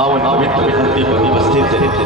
पावन पवित्र धरती पर उपस्थित थे।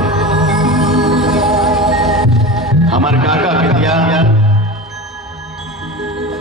हमारे काका विद्या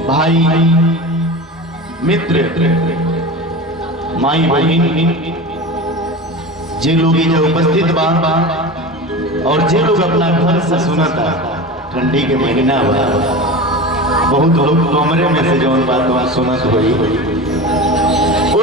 भाई मित्र माई बहन जे लोग जो उपस्थित बा और जे लोग अपना घर से सुनता ठंडी के महीना बा बहुत लोग कमरे में से जौन बात सुनत हुई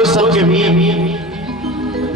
उस सब के भी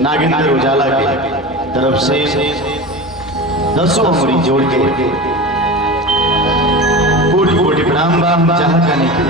नागेंद्र उजाला के तरफ से 10 उंगली जोड़ के कोटि कोटि प्रणाम बा। चाहत जाने के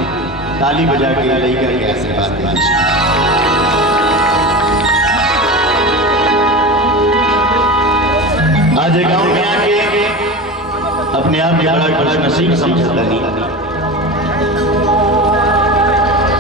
ताली बजा के लइका के आशीर्वाद दे। आज गांव में आके अपने आप में बड़ा नसीब समझता नहीं।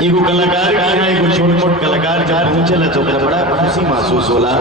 एगो कलाकार का एगो छोट कलाकार जब पहुंचेला तो बड़ा खुशी महसूस होला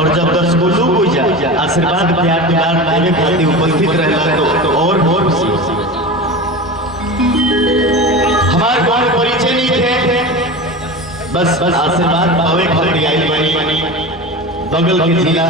और जब 10 गो लोग हो जाए आशीर्वाद प्यार दुलार पावे खातिर उपस्थित रहला तो और खुशी होती। हमारे कौन परिचय नहीं थे, बस आशीर्वाद पावे खातिर आई बनी। बगल के जिला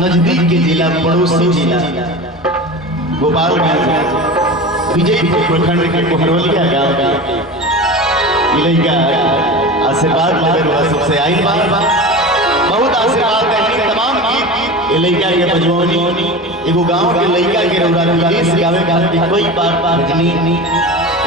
नजदीक के जिला पड़ोसी जिला गोपालगंज विजयपुर प्रखंड के कोहरवलिया गांव का इलाका आशीर्वाद लेवे सबसे आई बहुत आशीर्वाद देनी तमाम इलाका के बजवनी एगो गांव के लइका के रौरा विदेश गावे खातिर कोई बात भजनी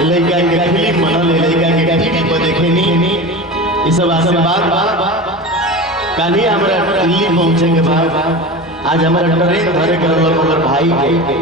इलाका के फिल्म बनल इलाका के टीवी पर देखेनी ई सब आशीर्वाद बा। काली हमरा दिल्ली पहुंचे के बाद आज हमारा ट्रेन धरे के मगर भाई के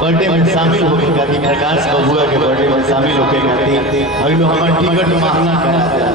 बर्थडे में शामिल होके खातिर प्रकाश बबुआ के बर्थडे में शामिल होके खातिर अगलो हमार टिकट महंगा करा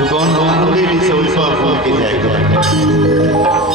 दुकान पूरे ली से उस पर फोन के जाएगा।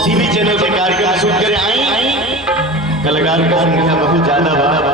टीवी चैनल पे कार्यक्रम शूट करे आई कलाकार का संख्या बहुत ज्यादा बा।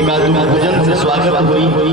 एक आदमी भजन से स्वागत हुई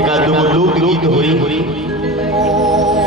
एक आदमी लोक गीत हुई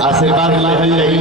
आशीर्वाद लहल रही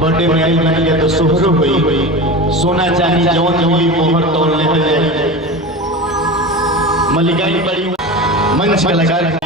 बर्थडे में आई नहीं तो सोहरो हुई सोना चांदी जौन मिली मोहर तौल ले जाए मलिकाई बड़ी मंच कलाकार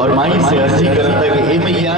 और माई से अर्जी करता कि हे मैया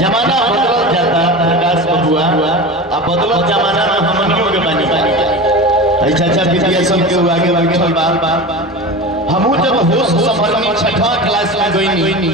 जमाना बदल जाता प्रकाश बबुआ अब बदलत जमाना में हमनियों के बानी ऐ चाचा विद्या सब के आगे बैठल बा हमहू जब होश संभलनी 6वां क्लास में गईनी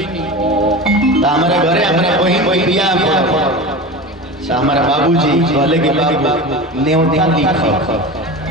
त हमारे घरे अपने बहन बियाह पर हमारा बाबूजी कहले के बाबू न्योता लिखो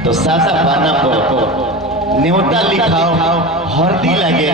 तो सादा पाना पर न्योता लिखाओ हरदी लगे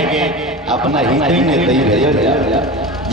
अपना हित ने दई रहे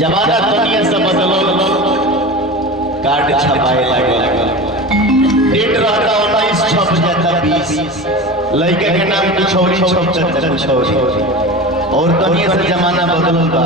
जमाना दुनिया से बदलो कार्ड छपाए लगे डेट रहता 19 छप जाता 20 लड़के के नाम छोरी छप जाता छोरी और दुनिया से जमाना बदलल बा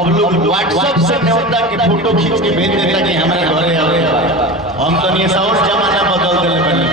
अब लोग व्हाट्सएप से न्योता के फोटो खींच के भेज देता कि हमारे घरे आवे। हम तो ये और जमाना बदल दिले बनी,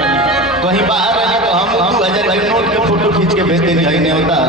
कहीं बाहर रहे तो हम 2000 के नोट के फोटो खींच के भेज देने न्योता।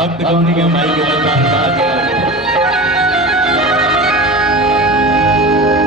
भक्त गौनी के माई के दुकान का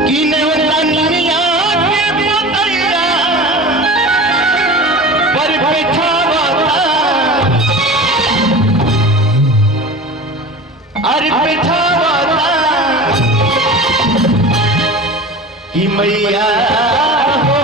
की न्योता निया के मोतैया पर बैठा अरे बैठावा कि मैया हो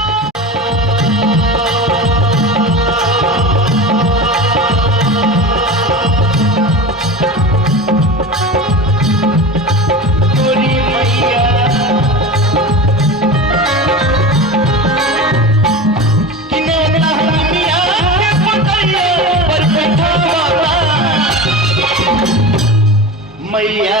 मैया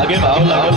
आगे भाव लागो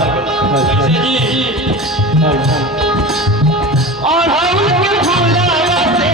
और हम के फूलावा से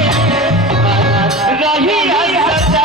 रही सजा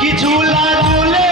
कि झूला झूले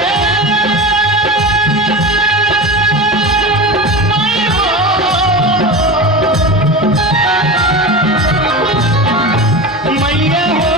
मैया हो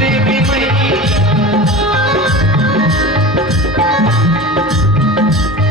देवी मैया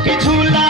कि झूला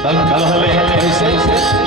कैसे